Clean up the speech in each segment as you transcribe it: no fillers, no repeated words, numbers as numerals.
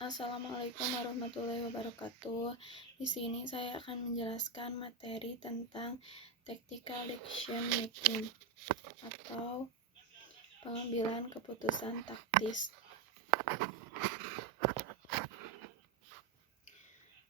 Assalamualaikum warahmatullahi wabarakatuh. Di sini saya akan menjelaskan materi tentang tactical decision making atau pengambilan keputusan taktis.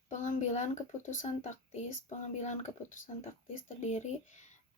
Pengambilan keputusan taktis terdiri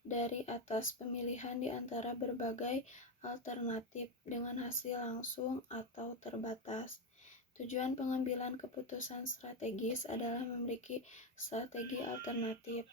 dari atas pemilihan di antara berbagai alternatif dengan hasil langsung atau terbatas. Tujuan pengambilan keputusan strategis adalah memiliki strategi alternatif,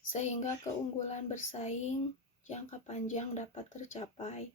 sehingga keunggulan bersaing jangka panjang dapat tercapai.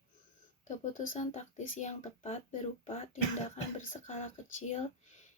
Keputusan taktis yang tepat berupa tindakan berskala kecil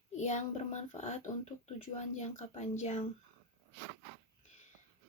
yang bermanfaat untuk tujuan jangka panjang.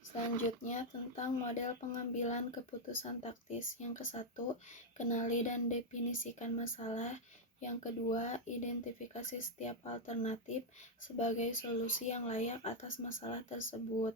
Selanjutnya tentang model pengambilan keputusan taktis. Yang ke-1, kenali dan definisikan masalah. Yang kedua, identifikasi setiap alternatif sebagai solusi yang layak atas masalah tersebut.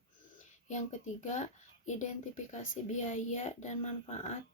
Yang ketiga, identifikasi biaya dan manfaat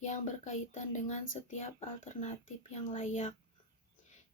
yang berkaitan dengan setiap alternatif yang layak.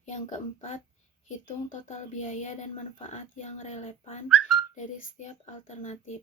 Yang keempat, hitung total biaya dan manfaat yang relevan dari setiap alternatif.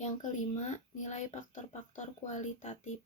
Yang kelima, nilai faktor-faktor kualitatif.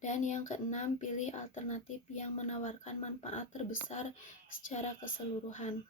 Dan yang keenam, pilih alternatif yang menawarkan manfaat terbesar secara keseluruhan.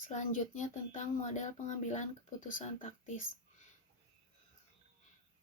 Selanjutnya tentang model pengambilan keputusan taktis.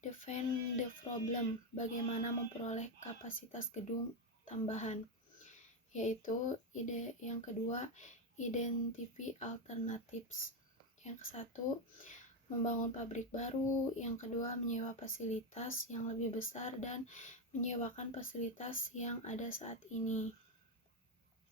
Define the problem, bagaimana memperoleh kapasitas gedung tambahan. Yaitu yang kedua, identify alternatives. Yang ke-1, membangun pabrik baru. Yang kedua, menyewa fasilitas yang lebih besar dan menyewakan fasilitas yang ada saat ini.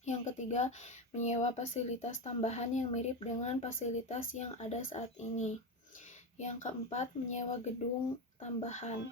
Yang ketiga, menyewa fasilitas tambahan yang mirip dengan fasilitas yang ada saat ini. Yang keempat, menyewa gedung tambahan.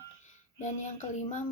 Dan yang kelima,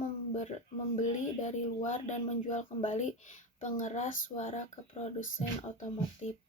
membeli dari luar dan menjual kembali pengeras suara ke produsen otomotif.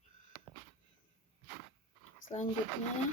Selanjutnya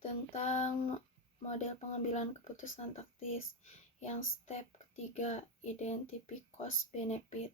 tentang model pengambilan keputusan taktis. Yang step ketiga, identify cost benefit.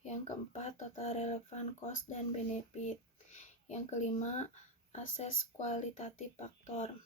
Yang keempat, total relevant cost dan benefit. Yang kelima, assess kualitatif faktor.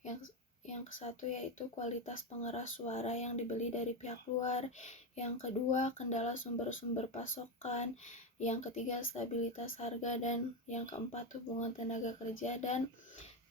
Yang ke-1 yaitu kualitas pengeras suara yang dibeli dari pihak luar. Yang kedua, kendala sumber-sumber pasokan. Yang ketiga, stabilitas harga. Dan yang keempat, hubungan tenaga kerja dan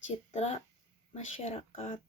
citra masyarakat.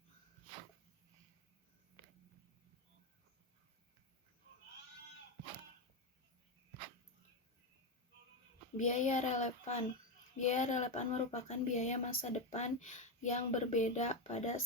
Biaya relevan. Biaya relevan merupakan biaya masa depan yang berbeda pada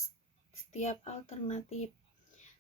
setiap alternatif.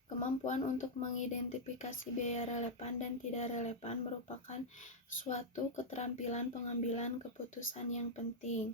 Kemampuan untuk mengidentifikasi biaya relevan dan tidak relevan merupakan suatu keterampilan pengambilan keputusan yang penting.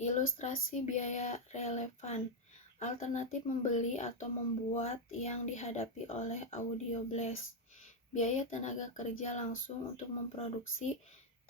Ilustrasi biaya relevan. Alternatif membeli atau membuat yang dihadapi oleh Audio Blast. Biaya tenaga kerja langsung untuk memproduksi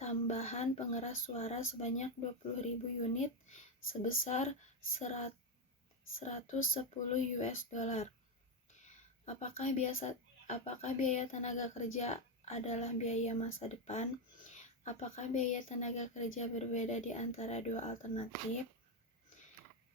tambahan pengeras suara sebanyak 20.000 unit sebesar 110 US dollar. Apakah biaya tenaga kerja adalah biaya masa depan? Apakah biaya tenaga kerja berbeda di antara dua alternatif?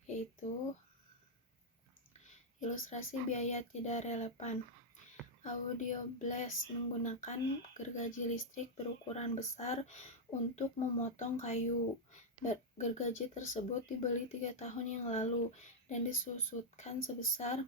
Yaitu ilustrasi biaya tidak relevan. Audio Blast menggunakan gergaji listrik berukuran besar untuk memotong kayu. Gergaji tersebut dibeli 3 tahun yang lalu dan disusutkan sebesar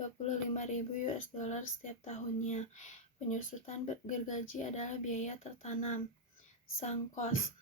25.000 US dollar setiap tahunnya. Penyusutan gergaji adalah biaya tertanam, sunk cost.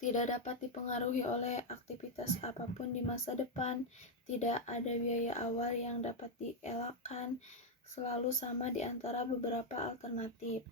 Tidak dapat dipengaruhi oleh aktivitas apapun di masa depan. Tidak ada biaya awal yang dapat dielakkan. Selalu sama di antara beberapa alternatif.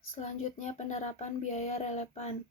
Selanjutnya penerapan biaya relevan.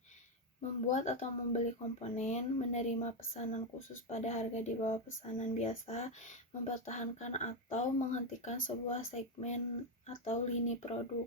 Membuat atau membeli komponen, menerima pesanan khusus pada harga di bawah pesanan biasa, mempertahankan atau menghentikan sebuah segmen atau lini produk,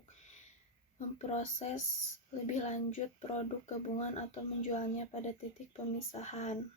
memproses lebih lanjut produk gabungan atau menjualnya pada titik pemisahan.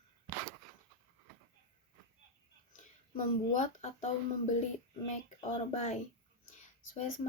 Membuat atau membeli, make or buy. Swiss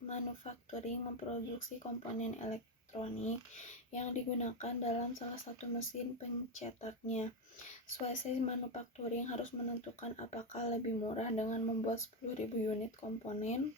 Manufacturing memproduksi komponen elektronik yang digunakan dalam salah satu mesin pencetaknya. Swiss Manufacturing harus menentukan apakah lebih murah dengan membuat 10.000 unit komponen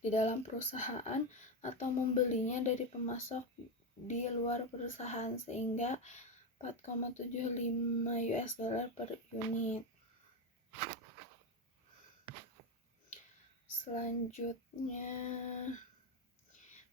di dalam perusahaan atau membelinya dari pemasok di luar perusahaan sehingga $4,75 per unit. Selanjutnya,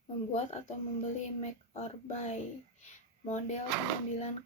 membuat atau membeli, make or buy. Model pengambilan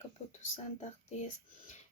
keputusan taktis.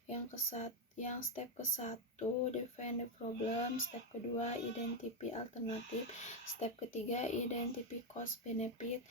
Yang step ke-1 define the problem, step kedua identify alternatif, step ketiga identify cost benefit,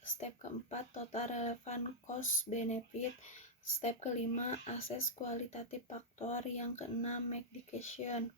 step keempat total relevant cost benefit, step kelima assess kualitatif faktor, yang keenam make decision.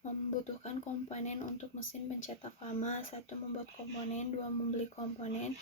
Membutuhkan komponen untuk mesin pencetak lama. 1. Membuat komponen. 2. Membeli komponen.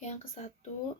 Yang ke-1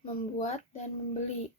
membuat dan membeli,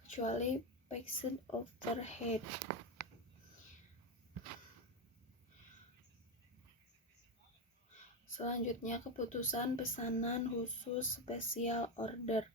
kecuali fixed overhead. Selanjutnya, keputusan pesanan khusus special order.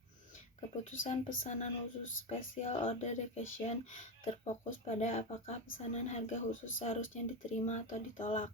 Keputusan pesanan khusus special order decision terfokus pada apakah pesanan harga khusus seharusnya diterima atau ditolak.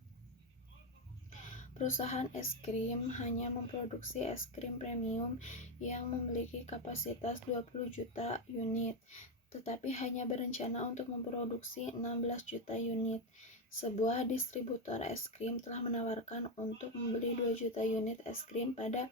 Perusahaan es krim hanya memproduksi es krim premium yang memiliki kapasitas 20 juta unit, tetapi hanya berencana untuk memproduksi 16 juta unit. Sebuah distributor es krim telah menawarkan untuk membeli 2 juta unit es krim pada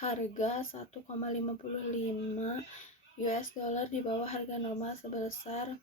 harga $1,55 di bawah harga normal sebesar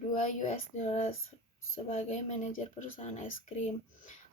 $2. Sebagai manajer perusahaan es krim,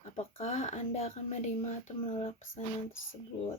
apakah Anda akan menerima atau menolak pesanan tersebut?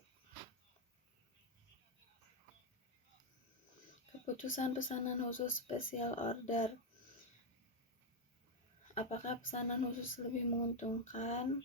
Keputusan pesanan khusus special order. Apakah pesanan khusus lebih menguntungkan?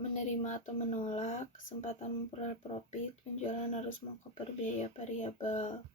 Menerima atau menolak? Kesempatan memperoleh profit. Penjualan harus mengcover biaya variabel.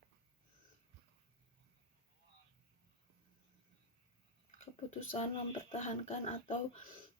Keputusan mempertahankan atau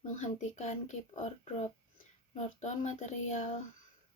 menghentikan, keep or drop. Norton Material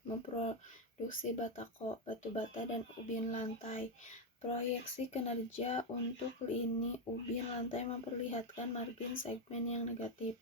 memproduksi batako, batu bata, dan ubin lantai. Proyeksi kinerja untuk lini ubin lantai memperlihatkan margin segmen yang negatif.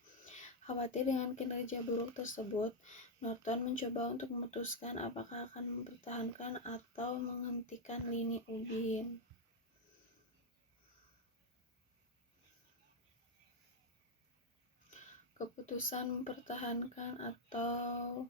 Khawatir dengan kinerja buruk tersebut, Norton mencoba untuk memutuskan apakah akan mempertahankan atau menghentikan lini ubin. Keputusan mempertahankan atau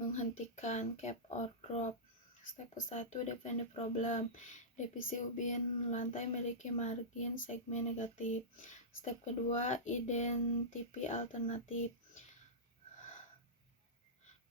menghentikan, cap or drop. Step ke-1 define the problem. Divisi ubin lantai memiliki margin segmen negatif. Step kedua identify alternatif.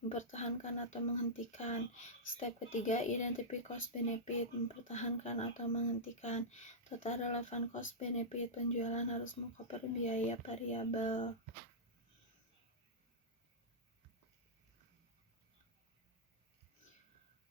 Mempertahankan atau menghentikan. Step ketiga identify cost benefit. Mempertahankan atau menghentikan. Total relevant cost benefit. Penjualan harus mengcover biaya variabel.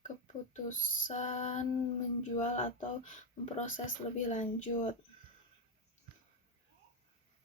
Keputusan menjual atau memproses lebih lanjut.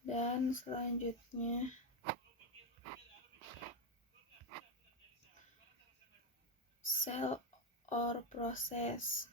Dan selanjutnya sell or process.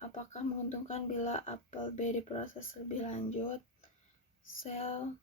Apakah menguntungkan bila apel B diproses lebih lanjut? Sell,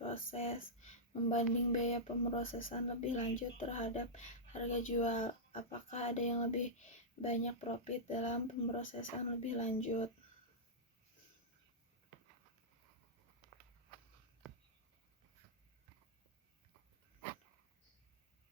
proses. Membanding biaya pemrosesan lebih lanjut terhadap harga jual. Apakah ada yang lebih banyak profit dalam pemrosesan lebih lanjut?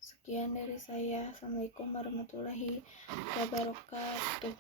Sekian dari saya. Assalamualaikum warahmatullahi wabarakatuh.